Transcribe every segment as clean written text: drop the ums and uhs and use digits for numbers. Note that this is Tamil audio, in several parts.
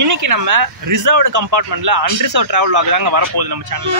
இன்னைக்கு நம்ம ரிசர்வ்டு கம்பார்ட்மெண்ட்ல அன்ரிசர்வ் டிராவல் vlog தாங்க வரப்போகுது நம்ம சேனல்ல.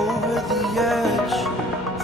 Over the edge,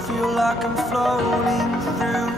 feel like I'm floating through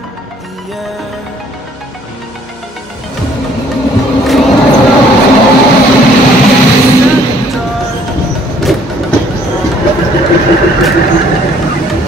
the air.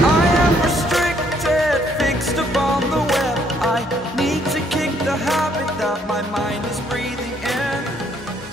I am restricted, fixed upon the web. I need to kick the habit that my mind is breathing in.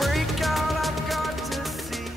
Break out, I've got to see.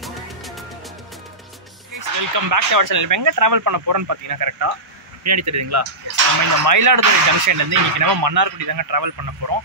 Welcome back to our channel. இப்போ எங்கே ட்ராவல் பண்ண போகிறோன்னு பார்த்தீங்கன்னா கரெக்டாக பின்னாடி தெரியுதுங்களா, நம்ம இந்த மயிலாடுதுறை ஜங்ஷன்லேருந்து இன்றைக்கி நம்ம மன்னார்குடி தாங்க ட்ராவல் பண்ண போகிறோம்.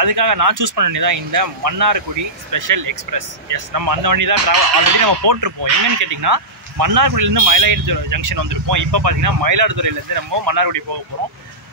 அதுக்காக நான் சூஸ் பண்ண வேண்டியதான் இந்த மன்னார்குடி ஸ்பெஷல் எக்ஸ்பிரஸ். நம்ம அந்த வண்டி தான் ஆல்ரெடி நம்ம போட்டிருப்போம். எங்கன்னு கேட்டிங்கன்னா மன்னார்குடியிலேருந்து மயிலாடுதுறை ஜங்ஷன் வந்திருப்போம். இப்போ பார்த்தீங்கன்னா மயிலாடுதுறையிலேருந்து நம்ம மன்னார்குடி போக போகிறோம்.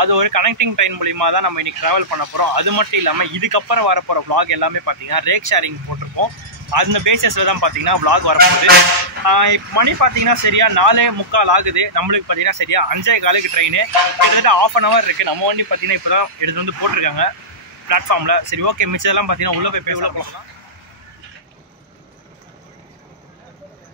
அது ஒரு கனெக்டிங் ட்ரெயின் மூலிமா தான் நம்ம இன்றைக்கி ட்ராவல் பண்ண போகிறோம். அது மட்டும் இல்லாமல் இதுக்கப்புறம் வரப்போகிற vlog எல்லாமே பார்த்தீங்கன்னா ரேக் ஷேரிங் போட்டிருப்போம். அந்த பேசிஸில் தான் பார்த்தீங்கன்னா vlog வரப்போகுது. மணி பார்த்தீங்கன்னா சரியா 4:45 ஆகுது. நம்மளுக்கு பார்த்தீங்கன்னா சரியா 5:15 ட்ரெயின். கிட்டத்தட்ட 1/2 hour இருக்குது. நம்ம வண்டி பார்த்தீங்கன்னா இப்போ தான் எடுத்து வந்து போட்டிருக்காங்க பிளாட்ஃபார்மில். சரி, ஓகே, மிச்சதெல்லாம் பார்த்தீங்கன்னா உள்ளே போய் உள்ளே போகலாம்.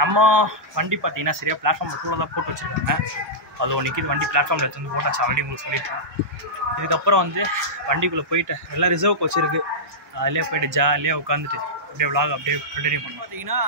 நம்ம வண்டி பார்த்தீங்கன்னா சரியா பிளாட்ஃபார்ம் 2 தான் போட்டு வச்சுருக்காங்க. அது ஒன்றைக்கி வண்டி பிளாட்ஃபார்மில் எடுத்து வந்து போட்டாச்சு. ஆல்ரெடி உங்களுக்கு சொல்லியிருக்கேன். இதுக்கப்புறம் வந்து வண்டிக்குள்ளே போயிட்டு எல்லாம் ரிசர்வ் வச்சுருக்கு. அதிலே போய்ட்டு ஜாலியாக உட்காந்துட்டு அப்படியே vlog அப்படியே கண்டினியூ பண்ணணும். பார்த்தீங்கன்னா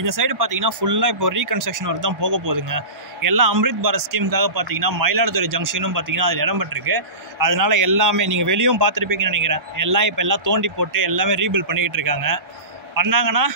இந்த சைடு பார்த்தீங்கன்னா ஃபுல்லாக இப்போ ரீகன்ஸ்ட்ரக்ஷன் ஒர்க் தான் போக போகுதுங்க. எல்லாம் அம்ரித் பாரத் ஸ்கீமுக்காக பார்த்தீங்கன்னா மயிலாடுதுறை ஜங்ஷனும் பார்த்தீங்கன்னா அதில் இடம் பெற்றிருக்கு. அதனால் எல்லாமே நீங்கள் வெளியும் பார்த்துருப்பீங்கன்னு நினைக்கிறேன். எல்லாம் தோண்டி போட்டு எல்லாமே ரீபில்ட் பண்ணிக்கிட்டு இருக்காங்க. பண்ணாங்கன்னா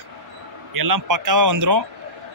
எல்லாம் பக்காவாக வந்துடும்.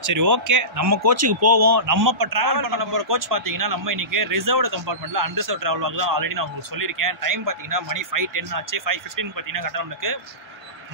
சரி, ஓகே, நம்ம கோச்சுக்கு போவோம். நம்ம இப்போ ட்ராவல் பண்ண போகிற கோச் பார்த்தீங்கன்னா நம்ம இன்றைக்கி ரிசர்வ்டு கம்பார்ட்மெண்ட்டில் அன்ரிசர்வ் ட்ராவல் vlog தான் ஆல்ரெடி நான் உங்களுக்கு சொல்லியிருக்கேன். டைம் பார்த்தீங்கன்னா மணி 5:10 ஆச்சு. 5:15 பார்த்தீங்கன்னா கரெக்டாக நம்மளுக்கு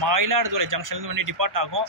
மயிலாடுதுறை ஜங்ஷன்லேருந்து வண்டி டிபார்ட் ஆகும்.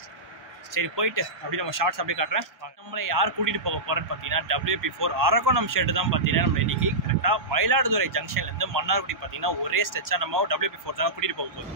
சரி, போயிட்டு அப்படியே நம்ம ஷார்ட்ஸ் அப்படியே காட்டுறேன். நம்மளை யார் கூட்டிகிட்டு போக போகிறேன்னு பார்த்தீங்கன்னா WP4 அரக்கோணம் ஷெட்டு தான் பார்த்தீங்கன்னா நம்ம இன்றைக்கி கரெக்டாக மயிலாடுதுறை ஜங்ஷன்லேருந்து மன்னார்குடி பார்த்தீங்கன்னா ஒரே ஸ்ட்ரெச்சாக நம்ம WP4 தான் கூட்டிகிட்டு போக போகுது.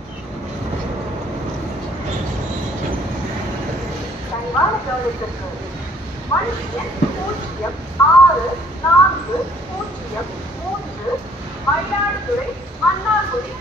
மயிலாடுதுறை மன்னார்குடி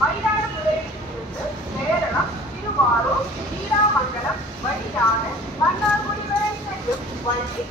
மயிலாடுதுறையிலிருந்து கேரளம் திருவாரூர் நீடாமங்கலம் வழியான மன்னார்குடி வரை செல்லும் வண்டி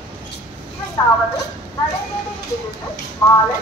2வது நடைமேடையிலிருந்து மாலை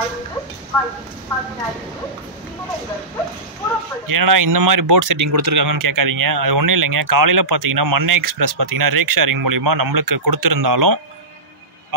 5:15 ஏன்னா இந்த மாதிரி போர்ட் செட்டிங் கொடுத்துருக்காங்கன்னு கேட்காதீங்க. அது ஒன்றும் இல்லைங்க. காலையில் பார்த்தீங்கன்னா மன்னை எக்ஸ்பிரஸ் பார்த்தீங்கன்னா ரேக் ஷேரிங் மூலிமா நம்மளுக்கு கொடுத்துருந்தாலும்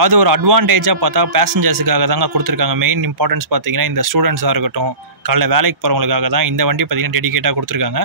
அது ஒரு அட்வான்டேஜாக பார்த்தா பேசஞ்சர்ஸுக்காக தாங்க கொடுத்துருக்காங்க. மெயின் இம்பார்ட்டன்ஸ் பார்த்தீங்கன்னா இந்த ஸ்டூடெண்ட்ஸாக இருக்கட்டும், காலைல வேலைக்கு போகிறவங்களுக்காக தான் இந்த வண்டி பார்த்தீங்கன்னா டெடிகேட்டாக கொடுத்துருக்காங்க.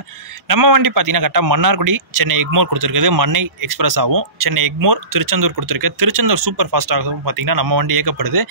நம்ம வண்டி பார்த்தீங்கன்னா கரெக்டாக மன்னார்குடி சென்னை எக்மோர் கொடுத்துருக்குது. மன்னை எக்ஸ்பிரஸாகவும் சென்னை எக்மோர் திருச்செந்தூர் கொடுத்துருக்கு. திருச்செந்தூர் சூப்பர் ஃபாஸ்ட்டாகவும் பார்த்தீங்கன்னா நம்ம வண்டி இயக்கப்படுது.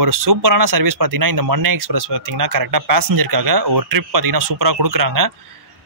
ஒரு சூப்பரான சர்வீஸ் பார்த்தீங்கன்னா இந்த மன்னை எக்ஸ்பிரஸ் பார்த்தீங்கன்னா கரெக்டாக பேசஞ்சருக்காக ஒரு ட்ரிப் பார்த்தீங்கன்னா சூப்பராக கொடுக்குறாங்க.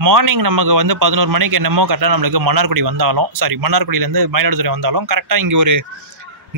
மார்னிங் நமக்கு வந்து 11 மணிக்கு என்னமோ கரெக்டாக நம்மளுக்கு மன்னார்குடியிலேருந்து மயிலாடுதுறை வந்தாலும் கரெக்டாக இங்கே ஒரு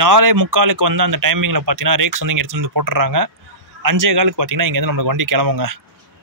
4:45 வந்து அந்த டைமிங்கில் பார்த்தீங்கன்னா ரேக்ஸ் வந்து இங்கே எடுத்து வந்து போட்டுடுறாங்க. 5:15 பார்த்தீங்கன்னா இங்கேருந்து நம்மளுக்கு வண்டி கிளம்புங்க.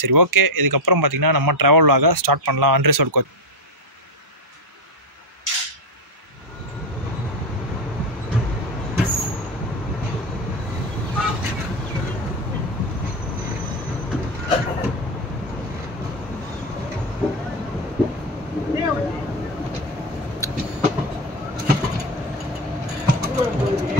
சரி, ஓகே, இதுக்கப்புறம் பார்த்தீங்கன்னா நம்ம ட்ராவல் vlog ஸ்டார்ட் பண்ணலாம். Unreserved coach.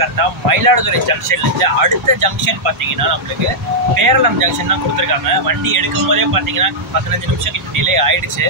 கரெக்டாக மயிலாடுதுறை ஜங்ஷன்லேருந்து அடுத்த ஜங்ஷன் பார்த்தீங்கன்னா நம்மளுக்கு பேரளம் ஜங்ஷன் தான் கொடுத்துருக்காங்க. வண்டி எடுக்கும் போதே பார்த்தீங்கன்னா 15 நிமிஷம் டிலே ஆகிடுச்சு.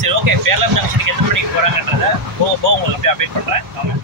சரி ஓகே, பேரளம் ஜங்ஷனுக்கு எத்தனை மணிக்கு போகிறாங்கன்றதை போக போக உங்களுக்கு அப்படியே அப்டேட் பண்ணுறேன். ஆமாம்,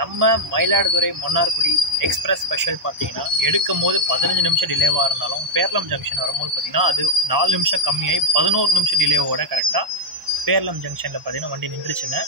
நம்ம மயிலாடுதுறை மன்னார்குடி எக்ஸ்பிரஸ் ஸ்பெஷல் பார்த்தீங்கன்னா எடுக்கும் போது 15 நிமிஷம் டிலேவாக இருந்தாலும் பேரளம் ஜங்ஷன் வரும்போது பார்த்தீங்கன்னா அது 4 நிமிஷம் கம்மியாகி 11 நிமிஷம் டிலேவோட கரெக்டாக பேரளம் ஜங்ஷனில் பார்த்தீங்கன்னா வண்டி நின்றுச்சுங்க.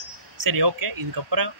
சரி ஓகே, இதுக்கப்புறம்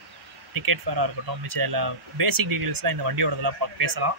டிக்கெட் ஃபேராக இருக்கட்டும், மிச்சம் எல்லா பேசிக் டீட்டெயில்ஸ்லாம் இந்த வண்டியோடதெல்லாம் பேசலாம்.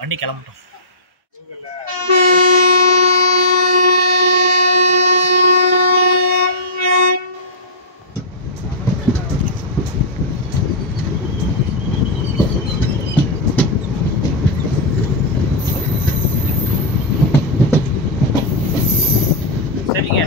வண்டி கிளம்பட்டும்.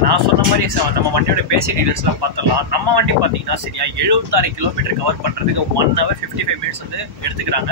நான் சொன்ன மாதிரி நம்ம வண்டியோட பேசிக் டீடைல்ஸ்லாம் பார்த்துடலாம். நம்ம வண்டி பார்த்தீங்கன்னா சரியா 76 கிலோமீட்டர் கவர் பண்ணுறதுக்கு 1 hour 55 minutes வந்து எடுத்துக்கிறாங்க.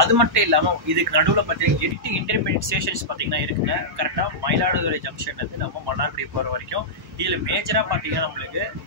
அது மட்டும் இல்லாமல் இதுக்கு நடுவில் பார்த்தீங்கன்னா 8 இன்டர்மீடியட் ஸ்டேஷன்ஸ் பார்த்தீங்கன்னா இருக்குங்க. கரெக்டாக மயிலாடுதுறை ஜங்ஷன்லேருந்து நம்ம மன்னார்குடி போகிற வரைக்கும். இதில் மேஜராக பார்த்தீங்கன்னா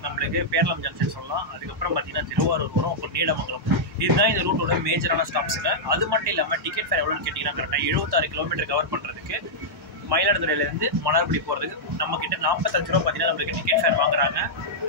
நம்மளுக்கு பேரளம் ஜங்ஷன் சொல்லலாம். அதுக்கப்புறம் பார்த்தீங்கன்னா திருவாரூர் வரும், அப்புறம் நீலமங்கலம். இதுதான் இந்த ரூட்டோட மேஜரான ஸ்டாப்ஸுங்க. அது மட்டும் இல்லாமல் டிக்கெட் ஃபேர் எவ்வளோன்னு கேட்டிங்கன்னா கரெக்டாக 76 கிலோமீட்டர் கவர் பண்ணுறதுக்கு மயிலாடுதுறையிலேருந்து மன்னார்குடி போகிறதுக்கு நம்மக்கிட்ட 45 ரூபா பார்த்தீங்கன்னா நம்மளுக்கு டிக்கெட் ஃபேர் வாங்குறாங்க.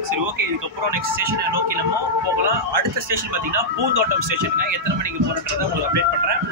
சரி ஓகே, இதுக்கப்புறம் நெக்ஸ்ட் ஸ்டேஷனை நோக்கி நம்ம போகலாம். அடுத்த ஸ்டேஷன் பார்த்தீங்கன்னா பூந்தோட்டம் ஸ்டேஷனுங்க. எத்தனை மணிக்கு போகிறன்றதை உங்களுக்கு அப்டேட் பண்ணுறேன்.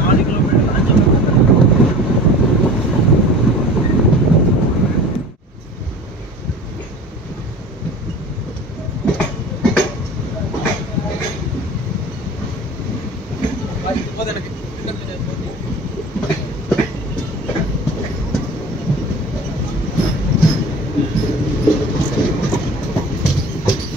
4 கிலோமீட்டர்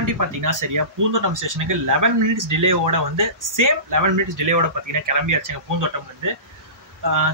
5 பார்த்தீங்கன்னா சரியா பூந்தோட்டம் ஸ்டேஷனுக்கு 11 minutes டிலேவோட வந்து சேம் 11 minutes டிலேவோட பார்த்தீங்கன்னா கிளம்பியாச்சுங்க பூந்தோட்டம் வந்து.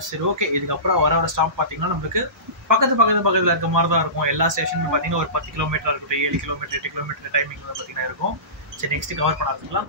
சரி ஓகே, இதுக்கப்புறம் வர ஸ்டாப் பார்த்தீங்கன்னா நம்மளுக்கு பக்கத்தில் இருக்க மாதிரி தான் இருக்கும். எல்லா ஸ்டேஷனும் பார்த்தீங்கன்னா ஒரு 10 கிலோமீட்டர் இருக்கட்டும், 7 கிலோமீட்டர் 8 கிலோமீட்டர் டைமிங் பார்த்தீங்கன்னா இருக்கும். சரி நெக்ஸ்ட் கவர் பண்ணாதுக்கலாம்.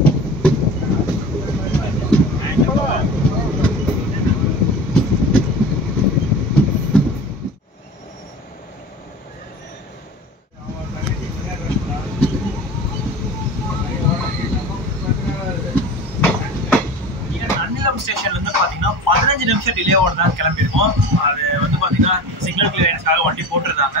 ஸ்டேஷன்ல இருந்து பாத்தீங்கன்னா 15 நிமிஷம் டிலேவோட தான் கிளம்பிருக்கோம். அது வந்து பாத்தீங்கன்னா சிக்னல் கிளியரன்ஸ்க்காக வண்டி போட்டிருந்தாங்க.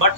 பட்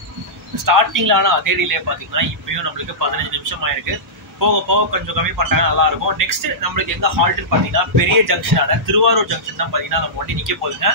ஸ்டார்டிங்ல ஆனா அதே டிலே பாத்தீங்கன்னா இப்பயும் நம்மளுக்கு 15 நிமிஷம் ஆயிருக்கு. போக போக கொஞ்சம் கம்மி பண்ணாங்க, நல்லா இருக்கும். நெக்ஸ்ட் நம்மளுக்கு எங்க ஹால்ட்னு பாத்தீங்கன்னா பெரிய ஜங்ஷனான திருவாரூர் ஜங்ஷன் தான் பாத்தீங்கன்னா நம்ம வண்டி நிக்க போகுதுங்க.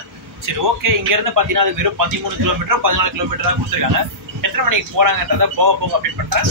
சரி ஓகே, இங்க இருந்து பாத்தீங்கன்னா அது வெறும் 13 கிலோமீட்டர் 14 கிலோமீட்டர் தான் கொடுத்துருக்காங்க. எத்தனை மணிக்கு போறாங்கன்றத போக போக அப்டேட் பண்றேன்.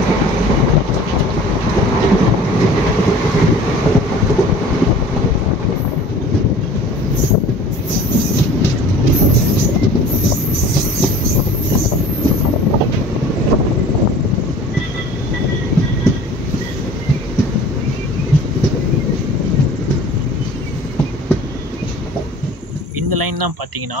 இந்த லைன் தான் பார்த்தீங்கன்னா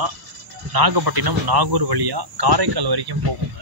நாகப்பட்டினம் நாகூர் வழியாக காரைக்கால் வரைக்கும் போகுங்க.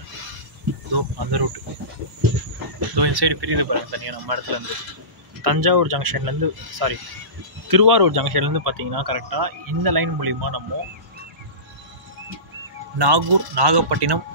இதோ அந்த ரூட்டு இதோ இந்த சைடு பிரியுது பாருங்கள் தனியாக. நம்ம இடத்துலேருந்து தஞ்சாவூர் ஜங்ஷன்லேருந்து திருவாரூர் ஜங்ஷன்லேருந்து பார்த்தீங்கன்னா கரெக்டாக இந்த லைன் மூலிமா நம்ம நாகூர் நாகப்பட்டினம்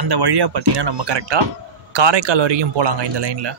அந்த வழியாக பார்த்தீங்கன்னா நம்ம கரெக்டாக காரைக்கால் வரைக்கும் போகலாங்க இந்த லைனில்.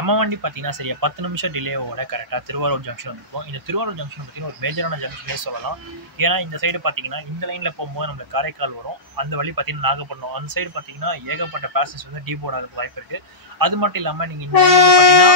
நம்ம வண்டி பார்த்தீங்கன்னா சரியா 10 நிமிஷம் டிலேவோட கரெக்டாக திருவாரூர் ஜங்ஷன் வந்துருக்கும். இந்த திருவாரூர் ஜங்ஷன் பார்த்தீங்கன்னா ஒரு மேஜரான ஜங்ஷனே சொல்லலாம். ஏன்னா இந்த சைடு பார்த்தீங்கன்னா இந்த லைனில் போகும்போது நம்மளுக்கு காரைக்கால் வரும், அந்த வழி பார்த்தீங்கன்னா நாகப்பட்டினம், அந்த சைடு பார்த்தீங்கன்னா ஏகப்பட்ட பேசஞ்சர்ஸ் வந்து டீபோர்ட் ஆகிறதுக்கு வாய்ப்பு இருக்குது. அது மட்டும் இல்லாமல் நீங்கள் இந்த லைனில் பார்த்தீங்கன்னா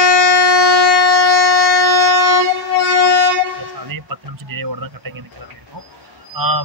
அதே 10 நிமிஷம் டிலேவோட தான் கரெக்டாக இங்கே கிளம்பி இருக்கும்.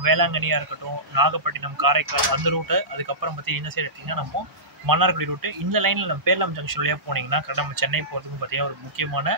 வேளாங்கண்ணியாக இருக்கட்டும், நாகப்பட்டினம், காரைக்கால் அந்த ரூட்டு, அதுக்கப்புறம் பார்த்தீங்கன்னா இந்த சைடு எடுத்திங்கன்னா நம்ம மன்னார்குடி ரூட்டு. இந்த லைனில் நம்ம பேரலாம் ஜங்ஷன் வழியாக போனீங்கன்னா கரெக்டாக நம்ம சென்னை போகிறதுக்கு பார்த்தீங்கன்னா ஒரு முக்கியமான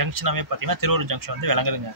ஜங்ஷனாகவே பார்த்தீங்கன்னா திருவாரூர் ஜங்ஷன் வந்து விளங்குதுங்க.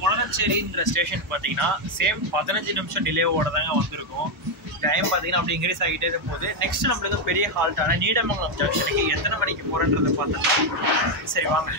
கொளச்சேரின்ற ஸ்டேஷன் பார்த்தீங்கன்னா சேம் 15 நிமிஷம் டிலேவோட தாங்க வந்திருக்கும். டைம் பார்த்தீங்கன்னா அப்படி இன்க்ரீஸ் ஆகிட்டே இருக்கும் போது நெக்ஸ்ட் நம்மளுக்கு பெரிய ஹால்ட்டான நீடமங்கலம் ஜங்ஷனுக்கு எத்தனை மணிக்கு போகிறன்றதை பார்த்தோம்னா சரி வாங்க.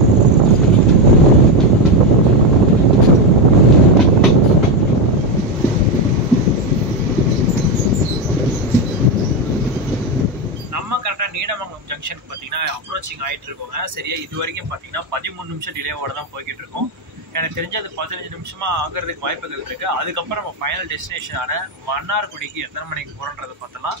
நீடமங்கலம் ஜங்ஷன் பார்த்தீங்கன்னா அப்ரோச்சிங் ஆகிட்டு இருக்கோங்க. சரியா இது வரைக்கும் பார்த்தீங்கன்னா 13 நிமிஷம் டிலேவோட தான் போய்கிட்டு இருக்கோம். எனக்கு தெரிஞ்சு அது 15 நிமிஷமா ஆகிறதுக்கு வாய்ப்புகள் இருக்கு. அதுக்கப்புறம் நம்ம ஃபைனல் டெஸ்டினேஷனான மன்னார்குடிக்கு எத்தனை மணிக்கு போகிறோன்றதை பார்த்தலாம்.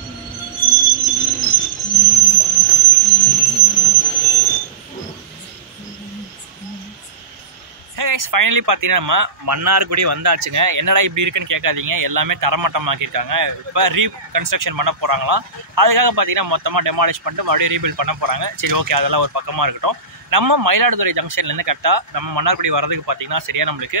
ஃபைனலி பார்த்தீங்கன்னா நம்ம மன்னார்குடி வந்தாச்சுங்க. என்னடா இப்படி இருக்குன்னு கேட்காதீங்க, எல்லாமே தரமட்டமாக்கியிருக்காங்க. இப்போ ரீகன்ஸ்ட்ரக்ஷன் பண்ண போகிறாங்களாம். அதுக்காக பார்த்தீங்கன்னா மொத்தமாக டெமாலிஷ் பண்ணிட்டு மறுபடியும் ரீபில்ட் பண்ண போகிறாங்க. சரி, ஓகே, அதெல்லாம் ஒரு பக்கமாக இருக்கட்டும். நம்ம மயிலாடுதுறை ஜங்ஷன்லேருந்து கரெக்டாக நம்ம மன்னார்குடி வரதுக்கு பார்த்தீங்கன்னா சரியாக நம்மளுக்கு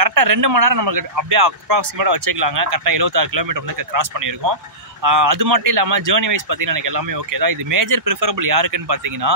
கரெக்டாக 2 மணி நேரம் நம்மளுக்கு அப்படியே அப்ராக்சிமேட்டாக வச்சுக்கலாங்க. கரெக்டாக 76 கிலோமீட்டர் வந்து கிராஸ் பண்ணியிருக்கோம். அது மட்டும் இல்லாமல் ஜேர்னி வைஸ் பார்த்தீங்கன்னா எனக்கு எல்லாமே ஓகே தான். இது மேஜர் ப்ரிஃபரபிள் யாருக்குன்னு பார்த்தீங்கன்னா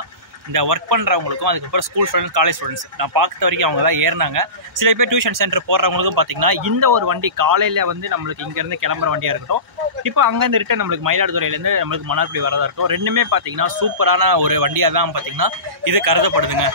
இந்த ஒர்க் பண்ணுறவங்களுக்கும், அதுக்கப்புறம் ஸ்கூல் ஸ்டூடெண்ட்ஸ், காலேஜ் ஸ்டூடெண்ட்ஸ். நான் பார்த்த வரைக்கும் அவங்க தான் ஏறினாங்க. சில பேர் டியூஷன் சென்டர் போடுறவங்களுக்கும் பார்த்தீங்கன்னா இந்த ஒரு வண்டி காலையில் வந்து நம்மளுக்கு இங்கேருந்து கிளம்புற வண்டியாக இருக்கட்டும், இப்போ அங்கேருந்து ரிட்டன் நம்மளுக்கு மயிலாடுதுறையிலேருந்து நம்மளுக்கு மன்னார்குடி வரதா இருக்கட்டும், ரெண்டுமே பார்த்தீங்கன்னா சூப்பரான ஒரு வண்டியாக தான் பார்த்தீங்கன்னா இது கருதப்படுதுங்க.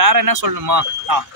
வேறு என்ன சொல்லணுமா?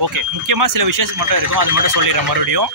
ஓகே, முக்கியமாக சில விஷயத்துக்கு மட்டும் இருக்கும், அது மட்டும் சொல்லிடுறேன் மறுபடியும்.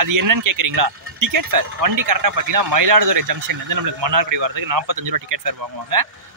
அது என்னன்னு கேட்குறீங்களா? டிக்கெட் ஃபேர் வண்டி கரெக்டாக பார்த்தீங்கன்னா மயிலாடுதுறை ஜங்ஷன்லேருந்து நம்மளுக்கு மன்னார்குடி வரதுக்கு 45 ரூபா டிக்கெட் ஃபேர் வாங்குவாங்க.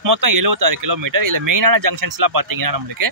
மொத்தம் 76 கிலோமீட்டர். இல்லை மெயினான ஜங்ஷன்ஸ்லாம் பார்த்தீங்கன்னா நம்மளுக்கு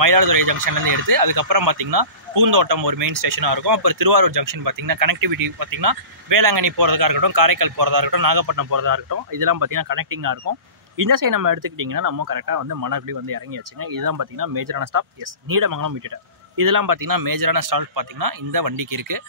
மயிலாடுதுறை ஜங்ஷன்லேருந்து எடுத்து அதுக்கப்புறம் பார்த்தீங்கன்னா பூந்தோட்டம் ஒரு மெயின் ஸ்டேஷனாக இருக்கும். அப்புறம் திருவாரூர் ஜங்ஷன் பார்த்தீங்கன்னா கனெக்டிவிட்டி பார்த்தீங்கன்னா வேளாங்கண்ணி போகிறதா இருக்கட்டும், காரைக்கால் போகிறதா இருக்கட்டும், நாகப்பட்டினம் போகிறதா இருக்கட்டும், இதெல்லாம் பார்த்தீங்கன்னா கனெக்டிங்காக இருக்கும். இந்த சைடு நம்ம எடுத்துக்கிட்டிங்கன்னா நம்ம கரெக்டாக வந்து மன்னார்குடி வந்து இறங்கியாச்சுங்க. இதுதான் பார்த்தீங்கன்னா மேஜரான ஸ்டாப். நீடமங்கலம் விட்டுட்டேன். இதெல்லாம் பார்த்தீங்கன்னா மேஜரான ஸ்டாப் பார்த்தீங்கன்னா இந்த வண்டிக்கு இருக்குது.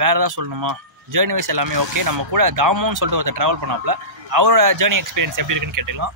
வேறு ஏதாவது சொல்லணுமா? ஜேர்னி வைஸ் எல்லாமே ஓகே. நம்ம கூட தாமோன்னு சொல்லிட்டு ஒருத்தர் ட்ராவல் பண்ணாப்புல, அவரோட ஜேர்னி எக்ஸ்பீரியன்ஸ் எப்படி இருக்குன்னு கேட்டுக்கலாம்.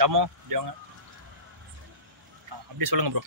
தாமோ, இப்படிவாங்க, அப்படி சொல்லுங்கள் ப்ரோ.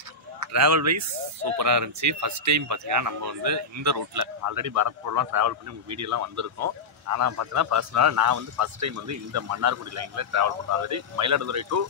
ட்ராவல் வைஸ் சூப்பராக இருந்துச்சு. ஃபஸ்ட் டைம் பார்த்தீங்கன்னா நம்ம வந்து இந்த ரூட்டில் ஆல்ரெடி பரத்பூர்லாம் ட்ராவல் பண்ணி உங்கள் வீடியோலாம் வந்திருக்கோம். ஆனால் பார்த்தீங்கன்னா பர்சனலாக நான் வந்து ஃபஸ்ட் டைம் வந்து இந்த மன்னார்குடி லைனில் ட்ராவல் பண்ணுறேன். ஆல்ரெடி மயிலாடுதுறை டு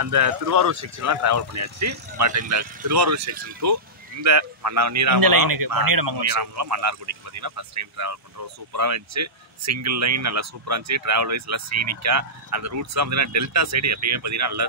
அந்த திருவாரூர் செக்ஷன்லாம் ட்ராவல் பண்ணியாச்சு. பட் இந்த திருவாரூர் செக்ஷன் டு இந்த நீடாமங்கலம் மன்னார்குடிக்கு பார்த்தீங்கன்னா ஃபஸ்ட் டைம் ட்ராவல் பண்ணுறோம். சூப்பராக இருந்துச்சு. சிங்கிள் லைன் நல்லா சூப்பராக இருந்துச்சு. ட்ராவல் வைஸ் நல்லா சீனிக்காக அந்த ரூட்ஸ்லாம் பார்த்தீங்கன்னா டெல்டா சைடு எப்பயுமே பார்த்தீங்கன்னா நல்லா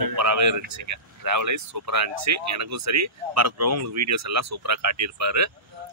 சூப்பராகவே இருந்துச்சுங்க. ட்ராவல் வைஸ் சூப்பராக இருந்துச்சு. எனக்கும் சரி, பரத் ப்ரோ உங்களுக்கு வீடியோஸ் எல்லாம் சூப்பராக காட்டியிருப்பாரு.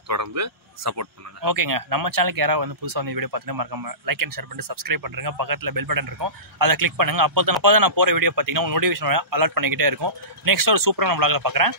தொடர்ந்து சப்போர்ட் பண்ணுங்க. ஓகேங்க, நம்ம சேனலுக்கு யாராவது வந்து புதுசாக வந்து வீடியோ பார்த்துட்டு மறக்காம லைக் அண்ட் ஷேர் பண்ணிட்டு சப்ஸ்கிரைப் பண்ணுறேங்க. பக்கத்தில் பெல் பட்டன் இருக்கும், அதை கிளிக் பண்ணுங்கள். அப்போ தான் நான் போகிற வீடியோ பார்த்தீங்கன்னா நோட்டிஃபிகேஷன் அலர்ட் பண்ணிக்கிட்டே இருக்கும். நெக்ஸ்ட் ஒரு சூப்பரான vlogல பார்க்குறேன்.